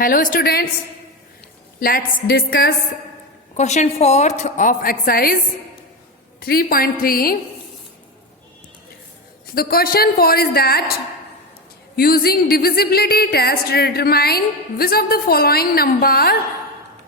Hello students, let's discuss question 4th of exercise 3.3. So the question 4 is that using divisibility test determine which of the following number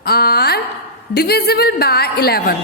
are divisible by 11.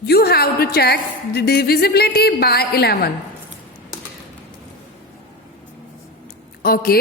You have to check the divisibility by 11. Okay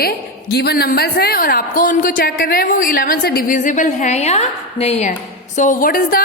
given numbers हैं और आपको उनको check कर रहे हैं वो 11 से divisible है या नहीं है. So what is the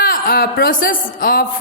process of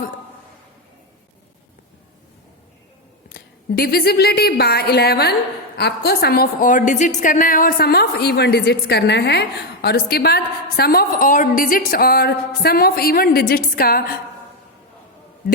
divisibility bye 11. आपको सम ऑफ ऑड डिजिट्स करना है और सम ऑफ इवन डिजिट्स करना है और उसके बाद सम ऑफ ऑड डिजिट्स और सम ऑफ इवन डिजिट्स का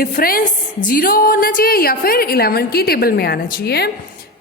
डिफरेंस 0 होना चाहिए या फिर 11 की टेबल में आना चाहिए.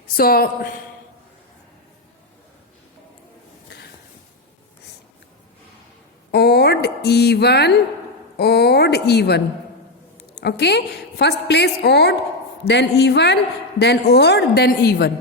सो odd even. Okay, first place odd, then even, then odd, then even.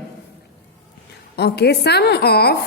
Okay, sum of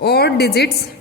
odd digits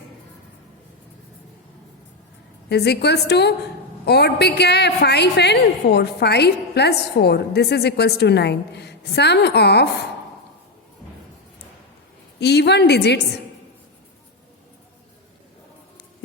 is equals to odd पे क्या है 5 and 4. 5 plus 4, this is equals to 9. Sum of even digits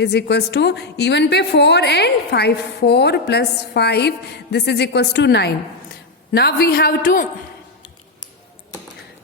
is equals to even पे 4 and 5. 4 plus 5, this is equals to 9. Now we have to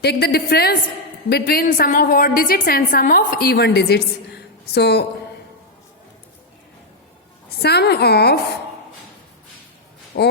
take the difference between sum of odd digits and sum of even digits. So sum of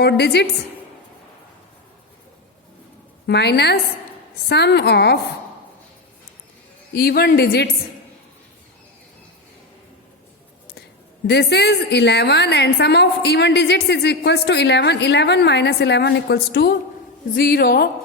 odd digits minus sum of even digits, this is 11 and sum of even digits is equals to 11. 11 minus 11 equals to 0.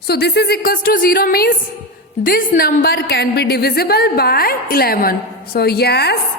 So this is equals to 0 means this number can be divisible by 11. So yes,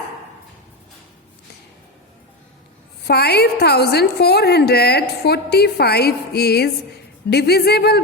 5445 is divisible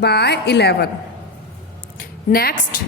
by 11. Next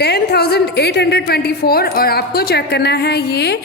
10,824 और आपको check करना है ये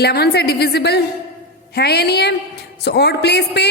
11 से divisible है या नहीं है. सो ऑड प्लेस पे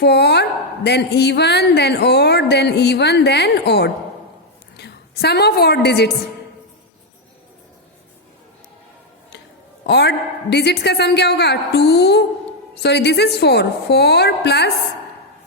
4, then even, then odd, then even, then odd. Sum of odd digits, odd digits का सम क्या होगा 2, sorry this is 4. 4 plus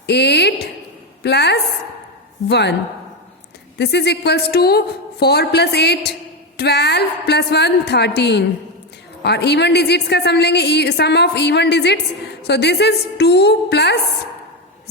8 plus 1. This is equals to 4 plus 8 12 plus 1 13. और इवन डिजिट्स का sum लेंगे, sum of even digits. So this is 2 plus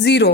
0.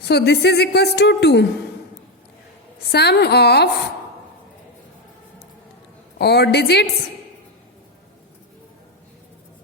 So this is equals to 2. Sum of odd digits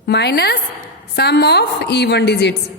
minus sum of even digits.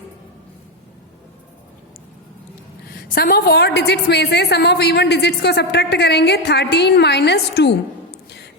Sum of odd digits में से sum of even digits को subtract करेंगे. 13 minus 2,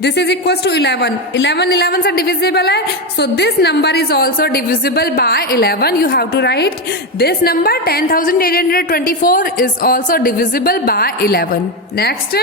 this is equal to 11. 11 से divisible है, so this number is also divisible by 11. You have to write this number 10,824 is also divisible by 11. Next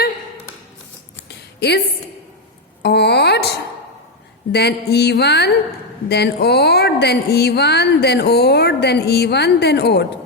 is odd, then even, then odd, then even, then odd, then even, then odd.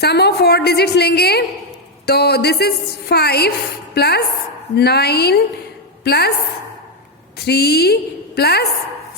Sum of odd digits लेंगे तो this is 5 plus 9 plus 3 plus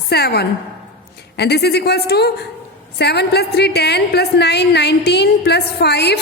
7 and this is equals to 7 plus 3 10 plus 9 19 plus 5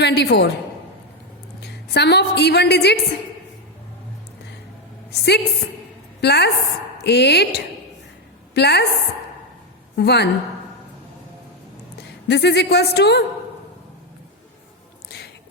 24. Sum of even digits 6 plus 8 plus 1. This is equals to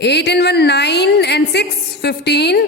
8 and 1 9 and 6 15.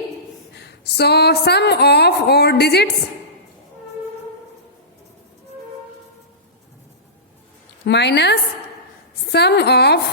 So sum of odd digits minus sum of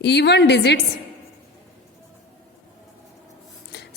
even digits.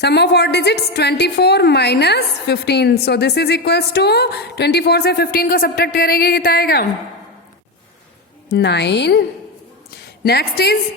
Sum of odd digits 24 minus 15. So this is equals to 24 से 15 को subtract करेंगे कितना आएगा 9. Next is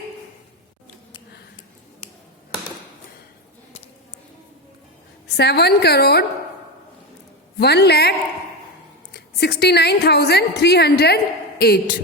7,1,69,308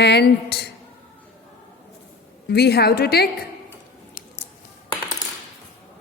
and we have to take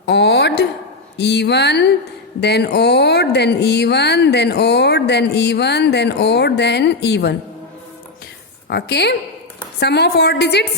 odd, even, then odd, then even, then odd, then even, then odd, then even. Okay, sum of odd digits.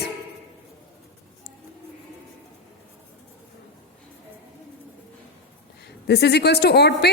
This is equals to odd पे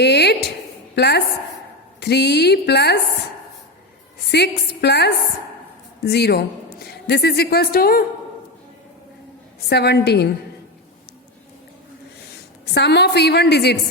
8 plus 3 plus 6 plus 0. This is equals to 17. Sum of even digits.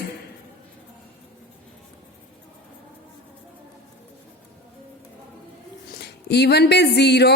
Even पे 0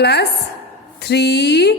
plus 3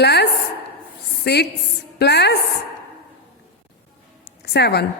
plus 6 plus 7.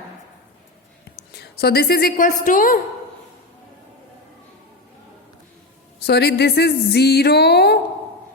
So this is equals to, sorry, this is 0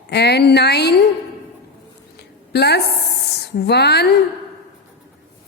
and 9 plus 1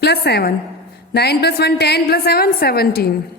plus 7. 9 plus 1, 10 plus 7, 17.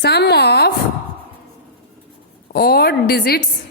Sum of odd digits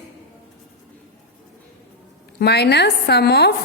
minus sum of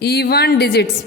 even digits.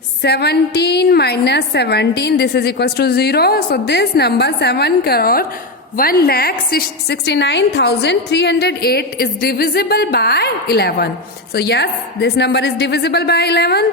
17 minus 17, this is equals to 0. So this number 7 crore 1,69,308 is divisible by 11. So yes, this number is divisible by 11.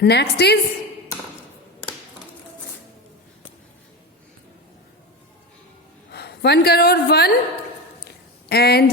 Next is one crore 1 and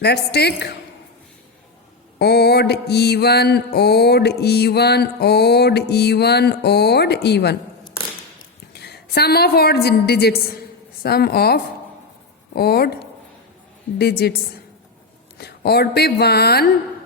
let's take odd, even, odd, even, odd, even, odd, even. Sum of odd digits. Sum of odd digits. Odd पे 1,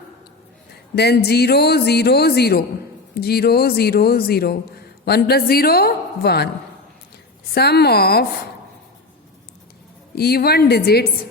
then 0, 0, 0, 0, 0, 0. 1 plus 0, 1. Sum of even digits.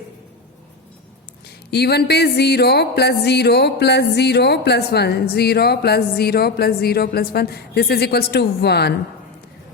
Even पे 0 plus 0 plus 0 plus 1. 0 plus 0 plus 0 plus 1. This is equals to 1.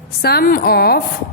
Sum of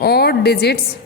odd digits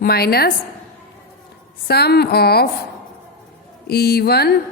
minus sum of even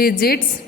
digits.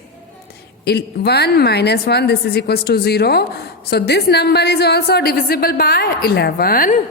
1 minus 1, this is equals to 0. So this number is also divisible by 11.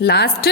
Last,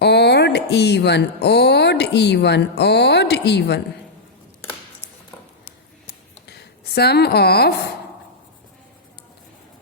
odd, even, odd, even, odd, even. Sum of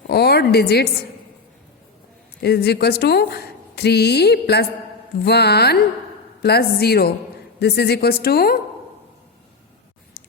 odd digits is equals to 3 plus 1 plus 0. This is equals to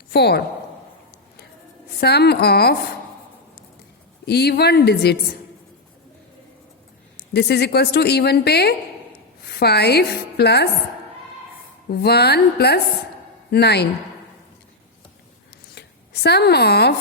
4. Sum of even digits. This is equals to even पे 5 plus 1 plus 9. Sum of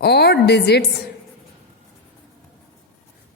odd digits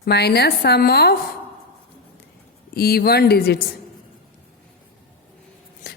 minus sum of even digits.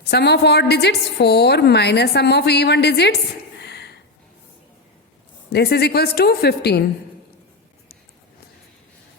Sum of odd digits 4 minus sum of even digits. This is equals to 15.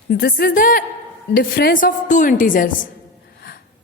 This is the difference of two integers.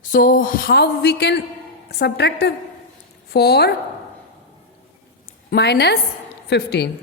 So how we can subtract 4 minus 15?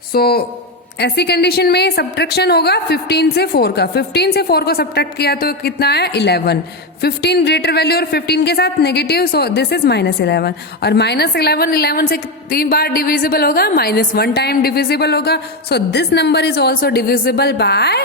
So ऐसी condition में subtraction होगा 15 से 4 का. 15 से 4 को subtract किया तो कितना है 11. 15 ग्रेटर वैल्यू और 15 के साथ नेगेटिव, सो दिस इज -11. और -11 11 से कितनी बार डिविजिबल होगा? -1 टाइम डिविजिबल होगा. So this number is also divisible by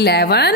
11.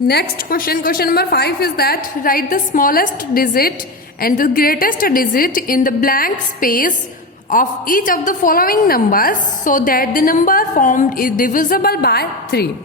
Next question, question number 5 is that right the smallest digit and the greatest digit in the blank space of each of the following numbers so that the number formed is divisible by 3.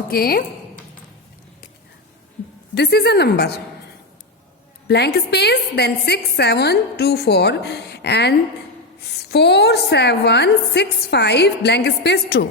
Okay, this is a number, blank space, then 6 7 2 4 and 4 7 6 5 blank space 2,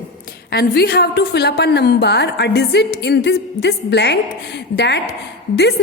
and we have to fill up a number, a digit in this blank, that this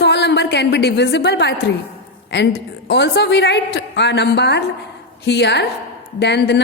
whole number can be divisible by 3, and also we write a number here, then the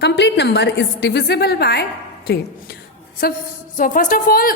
complete number is divisible by 3. So first of all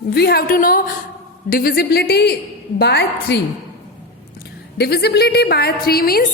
we have to know divisibility by 3. Divisibility by 3 means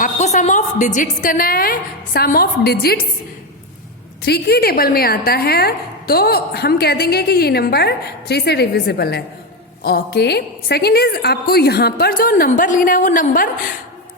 आपको सम of digits करना है. सम of digits 3 की table में आता है तो हम कह देंगे कि ये नंबर 3 से डिविजिबल है. ओके, सेकंड इज आपको यहाँ पर जो नंबर लेना है वो नंबर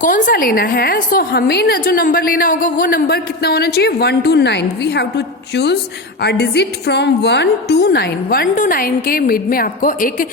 कौन सा लेना है. सो हमें जो नंबर लेना होगा वो नंबर कितना होना चाहिए, 1 to 9. We have to choose a digit from 1 to 9. 1 to 9 के मिड में आपको एक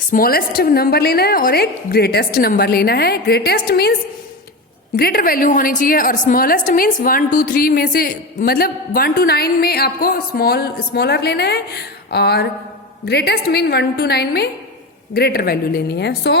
स्मॉलेस्ट नंबर लेना है और एक ग्रेटेस्ट नंबर लेना है. ग्रेटेस्ट मीन्स ग्रेटर वैल्यू होनी चाहिए और स्मॉलेस्ट मीन्स 1 2 3 में से, मतलब 1 to 9 में आपको स्मॉलर लेना है और ग्रेटेस्ट मीन 1 to 9 में ग्रेटर वैल्यू लेनी है. So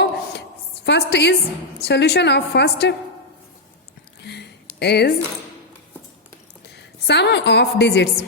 first is solution of first is sum of digits.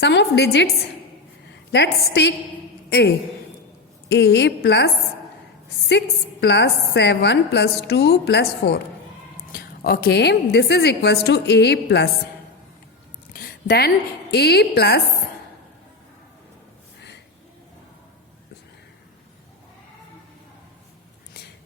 Sum of digits, let's take a plus 6 plus 7 plus 2 plus 4. Okay, this is equals to a plus, then a plus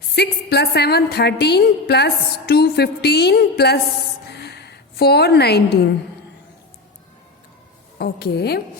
6 plus 7 13 plus 2 15 plus 4 19. Okay,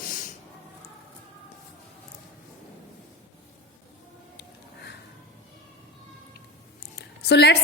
so let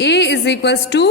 a is equals to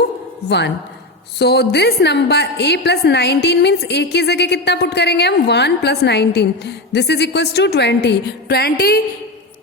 1. So this number a plus 19 means a की जगह कितना put करेंगे हम, 1 plus 19. This is equals to 20. 20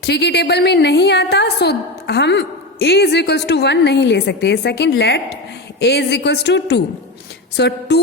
3 की table में नहीं आता, so हम a is equals to 1 नहीं ले सकते. Second, let a is equals to 2. So 2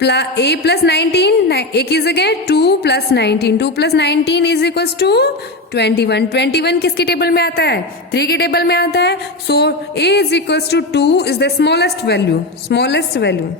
plus a plus 19, a की जगह 2 plus 19. 2 plus 19 is equals to 21. 21 किसकी टेबल में आता है, 3 की टेबल में आता है. So a is equals to 2 is the smallest value.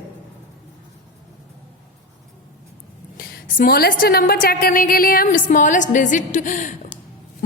Smallest number check करने के लिए हम स्मॉलेस्ट डिजिट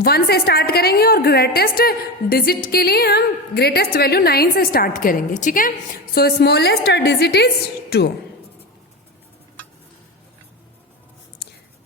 1 से स्टार्ट करेंगे और ग्रेटेस्ट डिजिट के लिए हम ग्रेटेस्ट वैल्यू 9 से स्टार्ट करेंगे. ठीक है, so smallest digit is 2.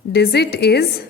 Digit is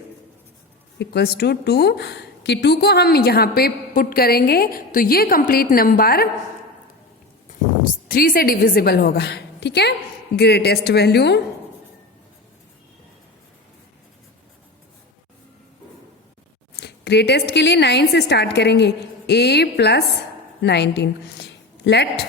equals to 2 कि 2 को हम यहां पे पुट करेंगे तो ये कंप्लीट नंबर 3 से डिविजिबल होगा. ठीक है, ग्रेटेस्ट वैल्यू ग्रेटेस्ट के लिए 9 से स्टार्ट करेंगे, a plus 19. Let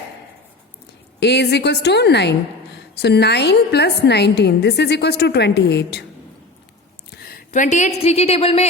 a is equals to 9. So 9 plus 19, this is equals to 28. 28 3 की टेबल में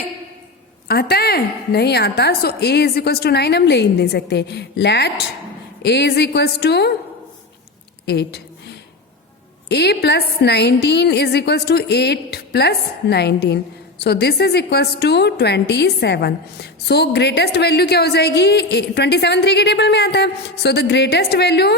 आता है, नहीं आता. सो a is equals to 9 हम ले ही नहीं सकते. Let a is equals to 8. a plus 19 is equals to 8 plus 19. So this is equals to 27. So greatest value क्या हो जाएगी, 27 3 की टेबल में आता है. So the greatest value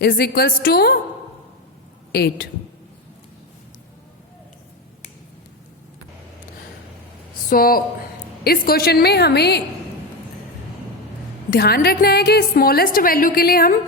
is equals to 8. सो इस क्वेश्चन में हमें ध्यान रखना है कि स्मॉलेस्ट वैल्यू के लिए हम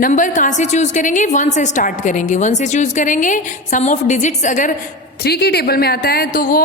नंबर कहां से चूज करेंगे, 1 से स्टार्ट करेंगे. 1 से चूज करेंगे. सम ऑफ डिजिट्स अगर 3 की टेबल में आता है तो वो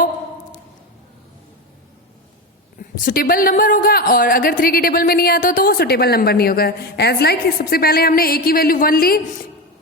सुटेबल नंबर होगा और अगर 3 की टेबल में नहीं आता तो वो सुटेबल नंबर नहीं होगा. एज लाइक सबसे पहले हमने a की वैल्यू 1 ली,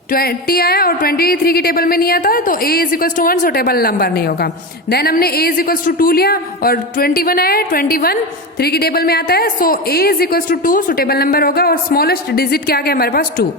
20 आया और 23 की टेबल में नहीं आता तो a is equal to 1 suitable number नहीं होगा. देन हमने a इज इक्वल टू 2 लिया और 21 आया, 21 3 की टेबल में आता है, so a is equal to 2 suitable number होगा और स्मॉलेस्ट डिजिट क्या आ गया हमारे पास 2.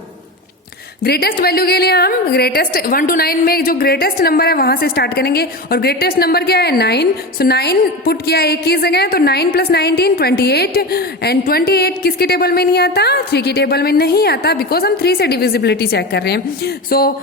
ग्रेटेस्ट वैल्यू के लिए हम ग्रेटेस्ट 1 to 9 में जो ग्रेटेस्ट नंबर है वहां से स्टार्ट करेंगे और ग्रेटेस्ट नंबर क्या है 9. सो 9 पुट किया एक की जगह तो 9 + 19 28 एंड 28 किसके टेबल में नहीं आता 3 की टेबल में नहीं आता बिकॉज हम 3 से डिविजिबिलिटी चेक कर रहे हैं. So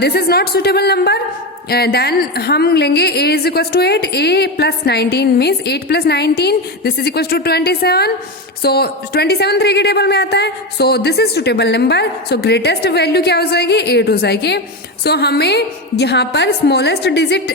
this is not suitable number. Then हम लेंगे a is equals to 8. a plus 19 means 8 plus 19 this is equals to 27. so 27 3 के टेबल में आता है. so this is suitable number. so greatest value क्या हो जाएगी 8 हो जाएगी. so हमें यहाँ पर स्मॉलेस्ट डिजिट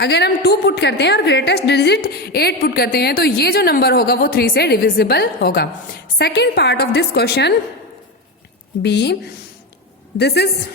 अगर हम 2 पुट करते हैं और ग्रेटेस्ट डिजिट 8 पुट करते हैं तो ये जो नंबर होगा वो 3 से डिविजिबल होगा. Second part of this question B. This is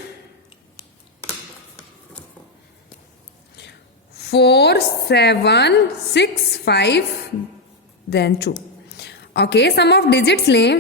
4 7 6 5 then 2. okay sum of digits लें.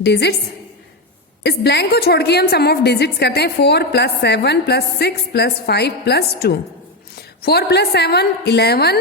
डिजिट्स इस ब्लैंक को छोड़ के हम सम ऑफ डिजिट्स करते हैं. 4 + 7 + 6 + 5 + 2. 4 + 7 11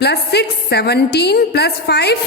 + 6 17 + 5.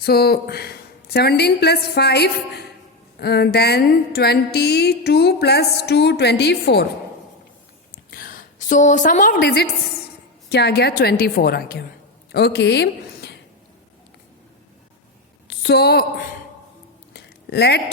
so 17 + 5 then 22 + 2 24. so sum of digits क्या आ गया 24 आ गया. Okay so let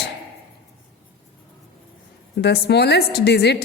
the smallest digit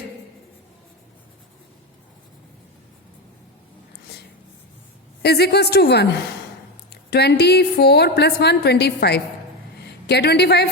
is equals to 1. 24 + 1 25. क्या 25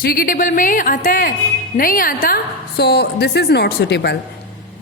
3 की टेबल में आता है नहीं आता. So this is not suitable.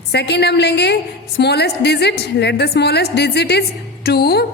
Second हम लेंगे smallest digit. Let the smallest digit is 2.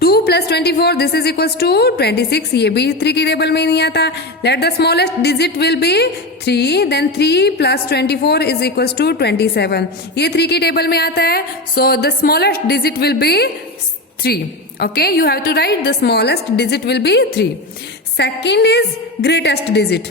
2 + 24 this is equals to 26. ये भी 3 की टेबल में नहीं आता. Let the smallest digit will be 3. Then 3 + 24 is equals to 27. ये 3 की टेबल में आता है. So the smallest digit will be 3. okay you have to write the smallest digit will be 3. second is greatest digit.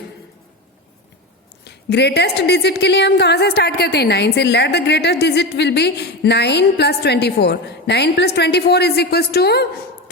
Greatest digit के लिए हम कहां से स्टार्ट करते हैं 9 से. Let the greatest digit will be 9 + 24. 9 + 24 is equals to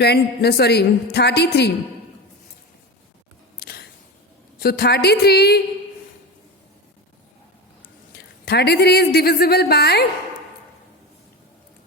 33. so 33 is divisible by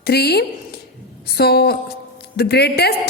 3. so the greatest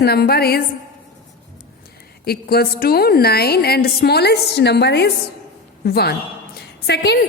number is equals to 9 and smallest number is 1. second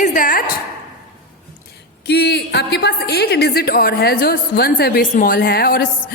is that कि आपके पास एक डिजिट और है जो 1 से भी स्मॉल है और इस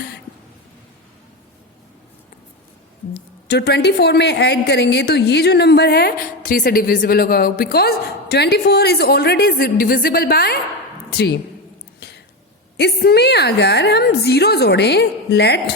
जो 24 में ऐड करेंगे तो ये जो नंबर है 3 से डिविजिबल होगा because 24 is already divisible by 3. इसमें अगर हम 0 जोड़ें let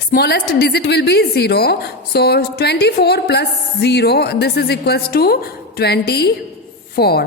smallest digit will be 0. So 24 + 0 this is equals to 24.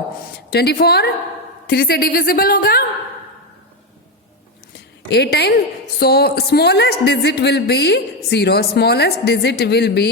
24 3 से डिविजिबल होगा 8 times. so smallest digit will be 0. smallest digit will be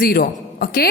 0. okay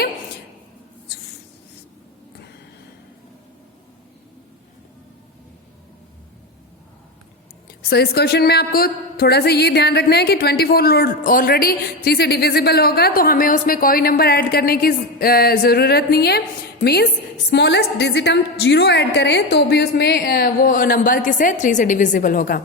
सो इस क्वेश्चन में आपको थोड़ा सा ये ध्यान रखना है कि 24 ऑलरेडी 3 से डिविजिबल होगा तो हमें उसमें कोई नंबर ऐड करने की जरूरत नहीं है. मींस स्मॉलेस्ट डिजिट हम 0 ऐड करें तो भी उसमें वो नंबर किसे 3 से डिविजिबल होगा.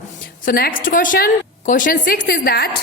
So next question 6 is that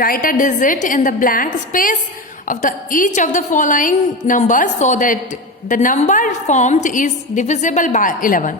right a digit in the blank space of each of the following numbers so that the number formed is divisible by 11.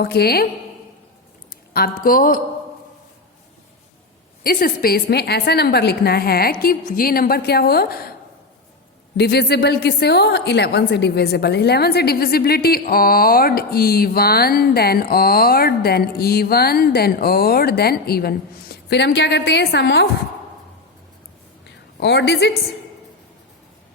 okay आपको इस स्पेस में ऐसा नंबर लिखना है कि ये नंबर क्या हो डिविजिबल किससे हो 11 से डिविजिबल. 11 से divisibility odd even then odd then even then odd then even. फिर हम क्या करते हैं सम ऑफ ऑड डिजिट्स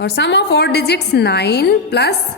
और सम of odd digits 9 +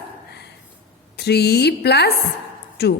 3 + 2.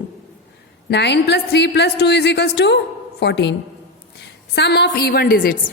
9 + 3 + 2 is equals to 14. Sum of even digits.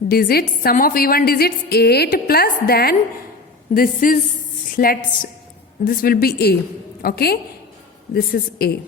digits, sum of even digits 8 plus, then this is, this will be A, okay, this is A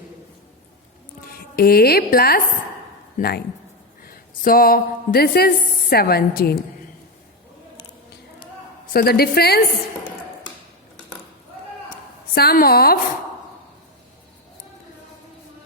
plus 9, so this is 17. So the difference, sum of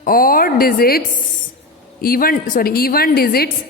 odd digits, even digits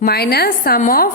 minus sum of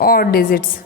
odd digits.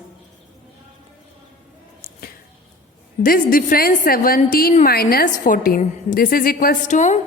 This difference 17 minus 14. This is equals to,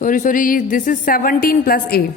this is 17 plus A.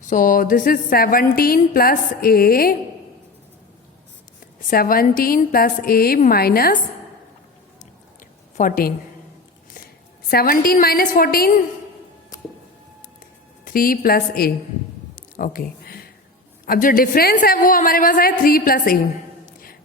So this is 17 plus A. 17 plus A minus 14. 17 minus 14, 3 plus A. Okay, अब जो difference है वो हमारे पास आए 3 plus ए.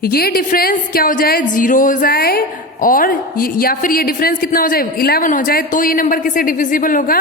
ये difference क्या हो जाए, 0 हो जाए, और या फिर ये डिफरेंस कितना हो जाए, 11 हो जाए. तो ये नंबर किससे डिविजिबल होगा,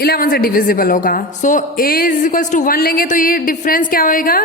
11 से डिविजिबल होगा. सो a इज इक्वल टू 1 लेंगे तो ये डिफरेंस क्या होएगा,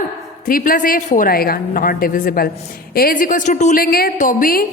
3 प्लस ए 4 आएगा, not divisible. a is equal to 2 लेंगे तो भी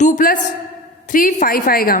2 प्लस 3 5 आएगा.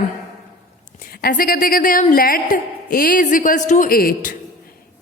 ऐसे करते करते हम let a is equal to 8.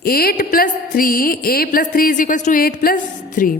8 plus 3, a plus 3 is equals to 8 plus 3.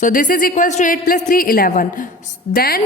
So this is equals to 8 plus 3, 11. Then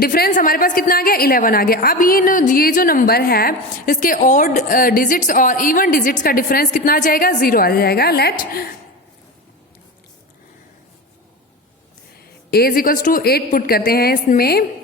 difference हमारे पास कितना आ गया, 11 आ गया. अब ये जो नंबर है इसके ऑड डिजिट्स और इवन डिजिट्स का डिफरेंस कितना आ जाएगा, 0 आ जाएगा. Let a is equals to 8 put करते हैं इसमें,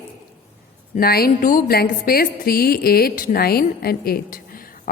9 2 blank space 3 8 9 and 8.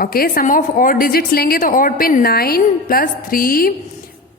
Okay, sum of odd digits लेंगे तो ऑड पे 9 plus 3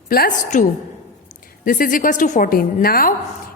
plus 2, this is equal to 14. Now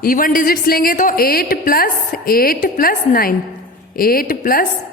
even digits लेंगे तो 8 plus 9, 8 plus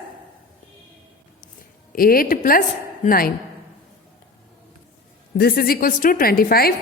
9, this is equal to 25.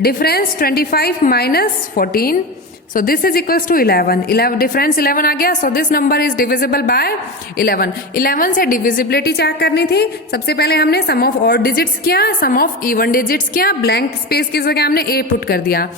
Difference 25 minus 14, so this is equals to 11. Difference 11 आ गया. so this number is divisible by 11. 11 से divisibility check करनी थी. सबसे पहले हमने सम ऑफ ऑड डिजिट्स किया, सम ऑफ इवन डिजिट्स किया, ब्लैंक स्पेस की जगह हमने a पुट कर दिया.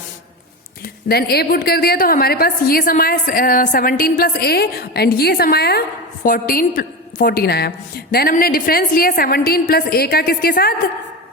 देन a पुट कर दिया तो हमारे पास ये सम आया 17 प्लस a एंड ये सम आया 14 आया. देन हमने डिफरेंस लिया 17 प्लस a का किसके साथ,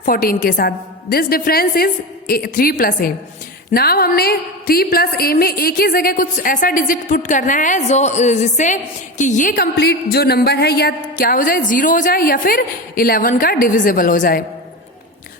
14 के साथ. This difference is 3 plus a. Now हमने 3 प्लस ए में एक ही जगह कुछ ऐसा डिजिट पुट करना है जो जिससे कि ये कंप्लीट जो नंबर है या क्या हो जाए, 0 हो जाए या फिर 11 का डिविजिबल हो जाए.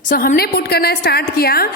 सो हमने पुट करना स्टार्ट किया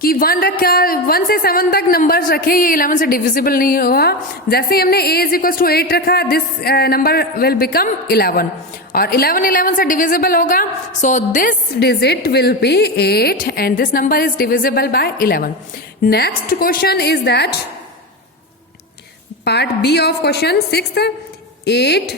कि 1 रखा, 1 से 7 तक नंबर्स रखे, ये 11 से डिविजिबल नहीं हुआ. जैसे ही हमने a इज इक्वल टू 8 रखा, दिस नंबर विल बिकम 11 और 11 से डिविजिबल होगा. So this digit will be 8 and this number is divisible by 11. Next question is that part B of question 6th. 8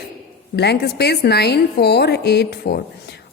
blank space 9 4 8 4.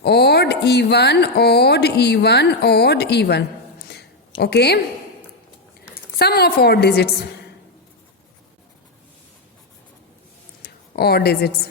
odd even, odd even, odd even. Okay, sum of odd digits, odd digits,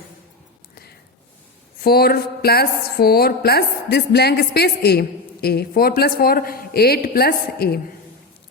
4 plus this blank space a, 4 plus 4 8 plus a.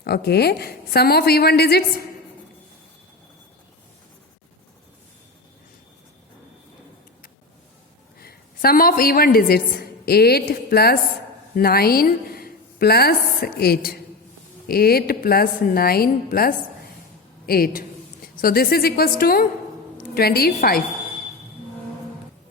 Okay, sum of even digits, sum of even digits 8 plus 9 plus 8, 8 plus 9 plus 8. So this is equals to 25.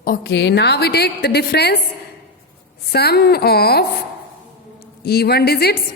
Okay, now we take the difference, sum of even digits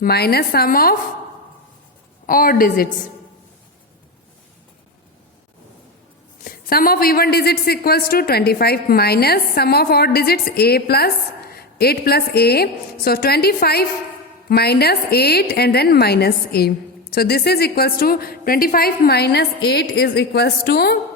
minus sum of odd digits. Sum of even digits equals to 25 minus sum of odd digits a plus 8 plus a. So 25 minus 8 and then minus a. So this is equals to 25 minus 8 is equals to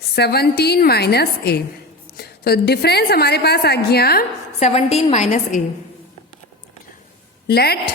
17 minus a. So difference हमारे पास आ गया 17 minus a. Let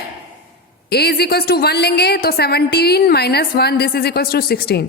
a is equal to 1 लेंगे तो 17 minus 1 this is equal to 16,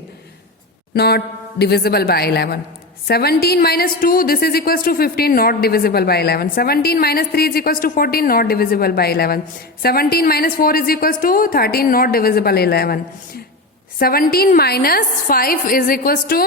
not divisible by 11. 17 minus 2 this is equals to 15, not divisible by 11. 17 minus 3 is equals to 14, not divisible by 11. 17 minus 4 is equals to 13, not divisible by 11. 17 minus 5 is equals to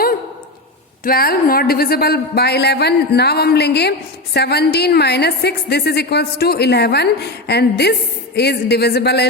12, not divisible by 11. Now हम लेंगे 17 minus 6 this is equals to 11 and this is divisible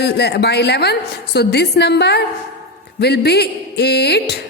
by 11. So this number will be 8,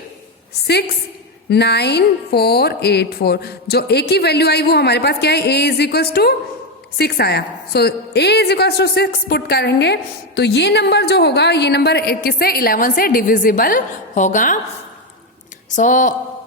6, 9, 4, 8, 4. जो a की value आई वो हमारे पास क्या है, a is equal to 6 आया. So a is equal to 6 put करेंगे तो ये नंबर जो होगा ये नंबर किससे 11 से डिविजिबल होगा. सो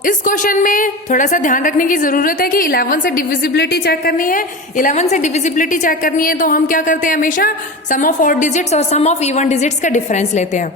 इस क्वेश्चन में थोड़ा सा ध्यान रखने की जरूरत है कि 11 से डिविजिबिलिटी चेक करनी है. 11 से डिविजिबिलिटी चेक करनी है तो हम क्या करते हैं, हमेशा सम ऑफ ऑड डिजिट्स और सम ऑफ इवन डिजिट्स का डिफरेंस लेते हैं.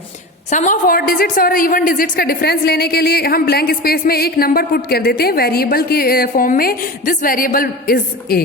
सम ऑफ ऑड डिजिट्स और इवन डिजिट्स का डिफरेंस लेने के लिए हम ब्लैंक स्पेस में एक नंबर पुट कर देते हैं वेरिएबल के फॉर्म में. This variable is a.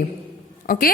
Okay,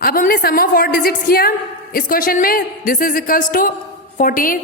अब हमने सम ऑफ ऑड डिजिट्स किया इस क्वेश्चन में, this is equals to 14.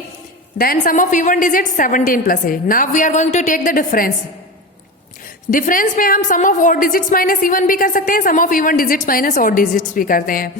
Then sum of even digits 17 plus a. Now we are going to take the difference. Difference में हम sum of odd digits minus even भी कर सकते हैं, sum of even digits minus odd digits भी करते हैं.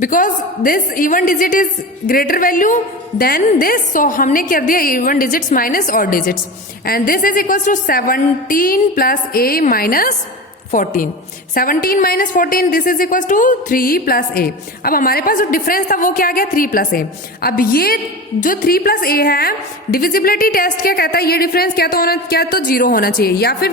Because this even digit is greater value than this, so हमने कर दिया even digits minus odd digits and this is equal to 17 plus a minus 14. 17 minus 14 this is equal to 3 plus a. अब हमारे पास जो difference था वो क्या आ गया, 3 प्लस a. अब ये जो 3 प्लस a है, डिविजिबिलिटी टेस्ट क्या कहता है, ये डिफरेंस क्या तो 0 होना चाहिए या फिर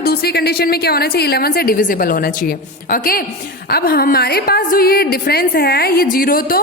दूसरी कंडीशन में क्या होना चाहिए, 11 से डिविजिबल होना चाहिए. ओके, अब हमारे पास जो ये डिफरेंस है ये 0 तो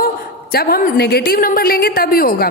जब हम नेगेटिव नंबर लेंगे तभी होगा.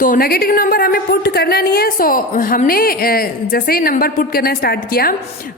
तो नेगेटिव नंबर हमें पुट करना नहीं है. सो हमने जैसे ही नंबर पुट करना स्टार्ट किया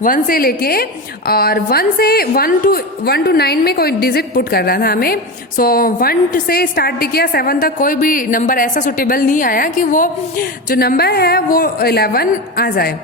1 से लेके और 1 से 1 to 9 में कोई डिजिट पुट कर रहा था हमें. सो 1 से स्टार्ट किया 7 तक कोई भी नंबर ऐसा सुटेबल नहीं आया कि वो जो नंबर है वो 11 आ जाए.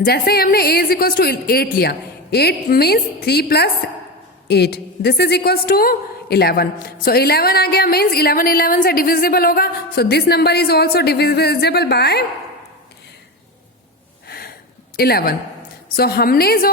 जैसे ही हमने a इज इक्वल टू 8 लिया, 8 means 3 plus 8 this is equal to 11. So 11 आ गया मीन्स 11 से डिविजिबल होगा. So this number is also divisible by 11. So हमने जो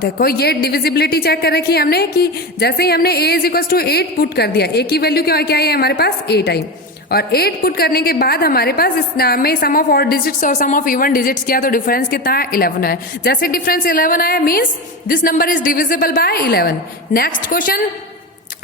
देखो ये डिविजिबिलिटी चेक कर रखी है हमने कि जैसे ही हमने a is equal to 8 put कर दिया, a की वैल्यू क्या है हमारे पास 8 आई और 8 पुट करने के बाद हमारे पास इस में सम ऑफ ऑड डिजिट्स और सम ऑफ इवन डिजिट्स किया तो डिफरेंस कितना है 11 है. जैसे डिफरेंस 11 आया means this number is divisible by 11. Next question,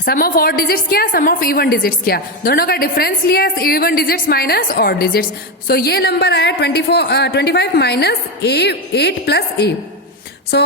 sum of odd digits किया, सम ऑफ इवन डिजिट्स किया, दोनों का डिफरेंस लिया even digits minus odd digits. So ये नंबर आया 25 minus 8 plus a. So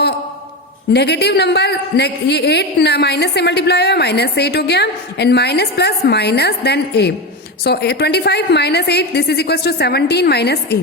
negative number ये 8 minus से multiply हुआ माइनस 8 हो गया and minus plus minus then a. So 25 minus 8 this is equal to 17 minus a.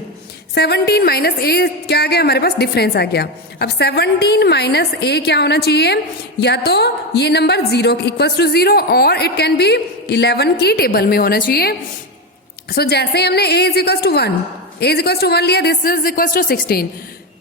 17 minus a क्या आ गया हमारे पास, डिफरेंस आ गया. अब 17 माइनस a क्या होना चाहिए, या तो ये नंबर 0 इक्वल टू 0 और इट कैन बी 11 की टेबल में होना चाहिए. सो जैसे हमने a इज इक्वल टू 1 लिया, दिस इज इक्वल टू 16.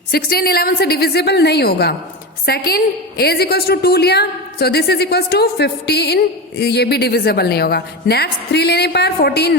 16 11 से डिविजिबल नहीं होगा. Second a is equal to 2 लिया, so this is equal to 15, ये भी डिविजिबल नहीं होगा. नेक्स्ट 3 लेने पर 14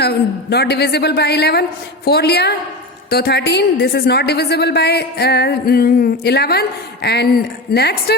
नॉट डिविजिबल बाय 11. 4 लिया तो 13 this is not divisible by 11 and next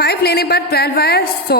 5 लेने पर 12 आया. सो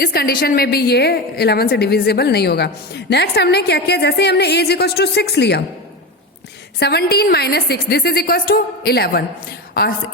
इस कंडीशन में भी ये 11 से डिविजिबल नहीं होगा. नेक्स्ट हमने क्या किया, जैसे हमने a इज इक्वल टू 6 लिया, 17 minus 6 this is equal to 11 और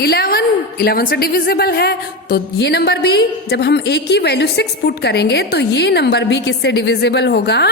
11 से डिविजिबल है. तो ये नंबर भी जब हम a की वैल्यू 6 पुट करेंगे तो ये नंबर भी किससे डिविजिबल होगा,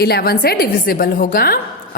11 से डिविजिबल होगा.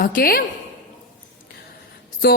Okay, so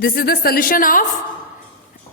this is the solution of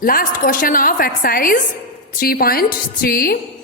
last question of exercise 3.3.